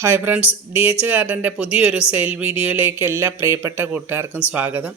Hi friends, DH ഗാർഡൻ്റെ പുതിയൊരു sale വീഡിയോയിലേക്ക് എല്ലാ പ്രിയപ്പെട്ട കൂട്ടുകാർക്കും സ്വാഗതം.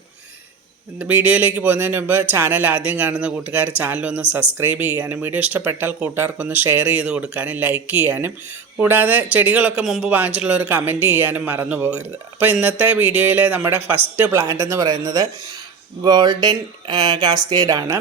വീഡിയോയിലേക്ക് പോകുന്നതിന് മുമ്പ് ചാനൽ ആദ്യം കാണുന്ന കൂട്ടുകാർ ചാനലൊന്ന് സബ്സ്ക്രൈബ് ചെയ്യാനും വീഡിയോ ഇഷ്ടപ്പെട്ടാൽ കൂട്ടുകാർക്കൊന്ന് ഷെയർ ചെയ്ത് കൊടുക്കാനും ലൈക്ക് ചെയ്യാനും കൂടാതെ ചെടികളൊക്കെ മുമ്പ് വാങ്ങിച്ചിട്ടുള്ളവർ കമൻറ്റ് ചെയ്യാനും മറന്നു പോകരുത്. അപ്പോൾ ഇന്നത്തെ വീഡിയോയിലെ നമ്മുടെ ഫസ്റ്റ് പ്ലാന്റ് എന്ന് പറയുന്നത് ഗോൾഡൻ കാസ്കേഡാണ്.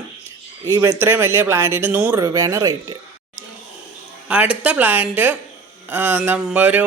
ഈ ഇത്രയും വലിയ പ്ലാന്റിന് 100 രൂപയാണ് റേറ്റ്. അടുത്ത പ്ലാന്റ് ഒരു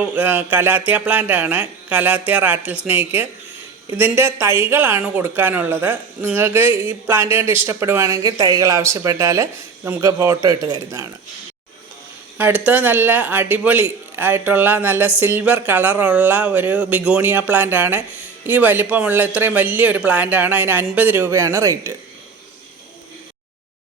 കലാത്തിയ പ്ലാന്റാണ്, കലാത്തിയ റാറ്റിൽ സ്നേക്ക്. ഇതിൻ്റെ തൈകളാണ് കൊടുക്കാനുള്ളത്. നിങ്ങൾക്ക് ഈ പ്ലാന്റ് കണ്ട് ഇഷ്ടപ്പെടുവാണെങ്കിൽ തൈകൾ ആവശ്യപ്പെട്ടാൽ നമുക്ക് ഫോട്ടോ ഇട്ട് തരുന്നതാണ്. അടുത്തത് നല്ല അടിപൊളി ആയിട്ടുള്ള നല്ല സിൽവർ കളറുള്ള ഒരു ബിഗോണിയ പ്ലാന്റാണ്. ഈ വലിപ്പമുള്ള ഇത്രയും വലിയൊരു പ്ലാന്റാണ്. അതിന് 50 രൂപയാണ് റേറ്റ്.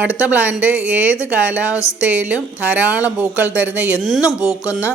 അടുത്ത പ്ലാന്റ് ഏത് കാലാവസ്ഥയിലും ധാരാളം പൂക്കൾ തരുന്ന എന്നും പൂക്കുന്ന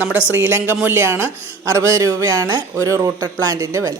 നമ്മുടെ ശ്രീലങ്ക മുല്ലയാണ്. 60 രൂപയാണ് ഒരു റൂട്ടഡ് പ്ലാന്റിൻ്റെ വില.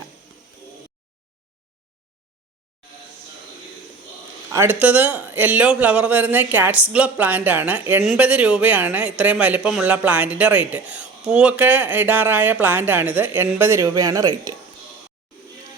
അടുത്തത് യെല്ലോ ഫ്ലവർ തരുന്ന കാറ്റ്സ് ഗ്ലോ പ്ലാന്റ് ആണ്. 80 രൂപയാണ് ഇത്രയും വലിപ്പമുള്ള പ്ലാന്റിൻ്റെ റേറ്റ്. പൂവൊക്കെ ഇടാറായ പ്ലാന്റാണിത്. 80 രൂപയാണ് റേറ്റ്.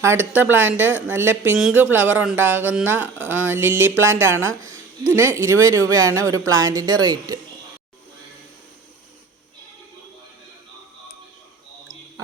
അടുത്ത പ്ലാന്റ് നല്ല പിങ്ക് ഫ്ലവർ ഉണ്ടാകുന്ന ലില്ലി പ്ലാന്റ് ആണ്. ഇതിന് 20 രൂപയാണ് ഒരു പ്ലാന്റിൻ്റെ റേറ്റ്.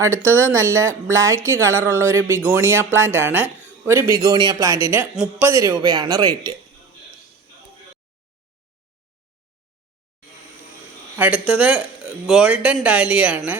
അടുത്തത് നല്ല ബ്ലാക്ക് കളറുള്ള ഒരു ബിഗോണിയ പ്ലാന്റ് ആണ്. ഒരു ബിഗോണിയ പ്ലാന്റിന് 30 രൂപയാണ് റേറ്റ്. അടുത്തത് ഗോൾഡൻ ഡാലിയാണ്.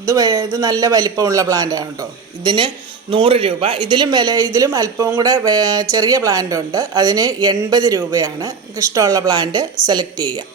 ഇത് നല്ല വലിപ്പമുള്ള പ്ലാന്റാണ് കേട്ടോ. ഇതിന് 100 രൂപ. ഇതിലും അല്പവും കൂടെ ചെറിയ പ്ലാന്റ് ഉണ്ട്. അതിന് 80 രൂപയാണ്. ഇഷ്ടമുള്ള പ്ലാന്റ് സെലക്ട് ചെയ്യുക.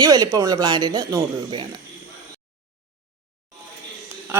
ഈ വലിപ്പമുള്ള പ്ലാന്റിന് 100 രൂപയാണ്.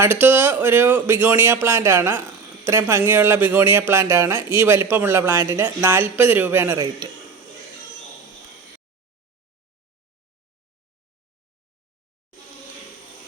അടുത്തത് ഒരു ബിഗോണിയ പ്ലാന്റ് ആണ്. ഇത്രയും ഭംഗിയുള്ള ബിഗോണിയ പ്ലാന്റ് ആണ്. ഈ വലിപ്പമുള്ള പ്ലാന്റിന് 40 രൂപയാണ് റേറ്റ്.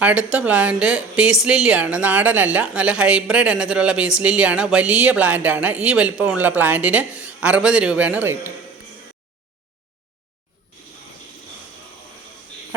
അടുത്ത പ്ലാന്റ് പീസ് ലില്ലിയാണ്. നാടനല്ല, നല്ല ഹൈബ്രിഡ് ഇനത്തിലുള്ള പീസ് ലില്ലിയാണ്. വലിയ പ്ലാന്റാണ്. ഈ വലിപ്പമുള്ള പ്ലാന്റിന് 60 രൂപയാണ് റേറ്റ്.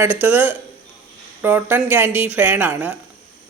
അടുത്തത് റോട്ടൺ ക്യാൻഡി ഫേണാണ്.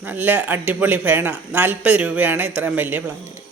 നല്ല അടിപൊളി ഫേണാണ്. 40 രൂപയാണ് ഇത്രയും വലിയ പ്ലാന്റിന്.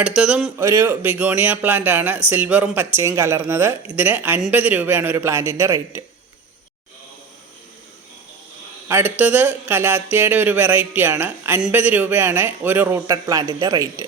അടുത്തതും ഒരു ബിഗോണിയ പ്ലാന്റാണ്. സിൽവറും പച്ചയും കലർന്നത്. ഇതിന് 50 രൂപയാണ് ഒരു പ്ലാന്റിൻ്റെ റേറ്റ്. അടുത്തത് കലാത്തിയയുടെ ഒരു വെറൈറ്റിയാണ്. 50 രൂപയാണ് ഒരു റൂട്ടഡ് പ്ലാന്റിൻ്റെ റേറ്റ്.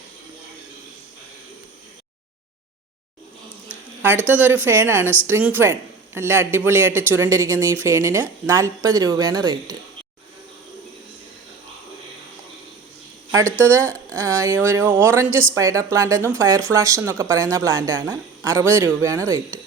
അടുത്തതൊരു ഫേനാണ്, സ്ട്രിങ് ഫേൻ. നല്ല അടിപൊളിയായിട്ട് ചുരുണ്ടിരിക്കുന്ന ഈ ഫേനിന് 40 രൂപയാണ് റേറ്റ്. അടുത്തത് ഒരു ഓറഞ്ച് സ്പൈഡർ പ്ലാന്റ് എന്നും ഫയർ ഫ്ലാഷ് എന്നൊക്കെ പറയുന്ന പ്ലാന്റാണ്. 60 രൂപയാണ് റേറ്റ്.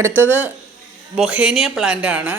അടുത്തത് ബൊഹേനിയ പ്ലാന്റ് ആണ്.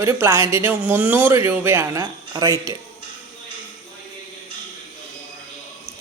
ഒരു പ്ലാന്റിന് 300 രൂപയാണ് റേറ്റ്.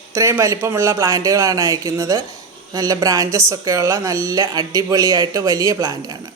ഇത്രയും വലിപ്പമുള്ള പ്ലാന്റുകളാണ് അയക്കുന്നത്. നല്ല ബ്രാഞ്ചസ് ഒക്കെയുള്ള നല്ല അടിപൊളിയായിട്ട് വലിയ പ്ലാന്റാണ്.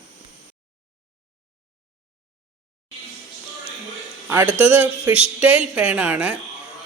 അടുത്തത് ഫിഷ് ടെയിൽ ഫേണാണ്.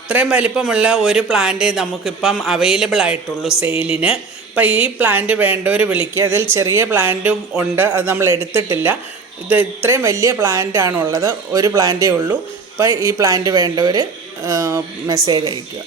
ഇത്രയും വലിപ്പമുള്ള ഒരു പ്ലാന്റ് നമുക്കിപ്പം അവൈലബിൾ ആയിട്ടുള്ളൂ സെയിലിന്. അപ്പോൾ ഈ പ്ലാന്റ് വേണ്ടവർ വിളിക്കുക. അതിൽ ചെറിയ പ്ലാന്റും ഉണ്ട്, അത് നമ്മൾ എടുത്തിട്ടില്ല. ഇത് ഇത്രയും വലിയ പ്ലാന്റാണുള്ളത്. ഒരു പ്ലാന്റേ ഉള്ളൂ. അപ്പോൾ ഈ പ്ലാന്റ് വേണ്ടവർ മെസ്സേജ് അയയ്ക്കുക.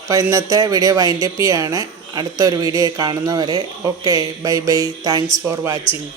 അപ്പോൾ ഇന്നത്തെ വീഡിയോ വൈൻഡപ്പ് ചെയ്യാണ്. അടുത്തൊരു വീഡിയോ കാണുന്നവരെ okay, bye bye. Thanks for watching.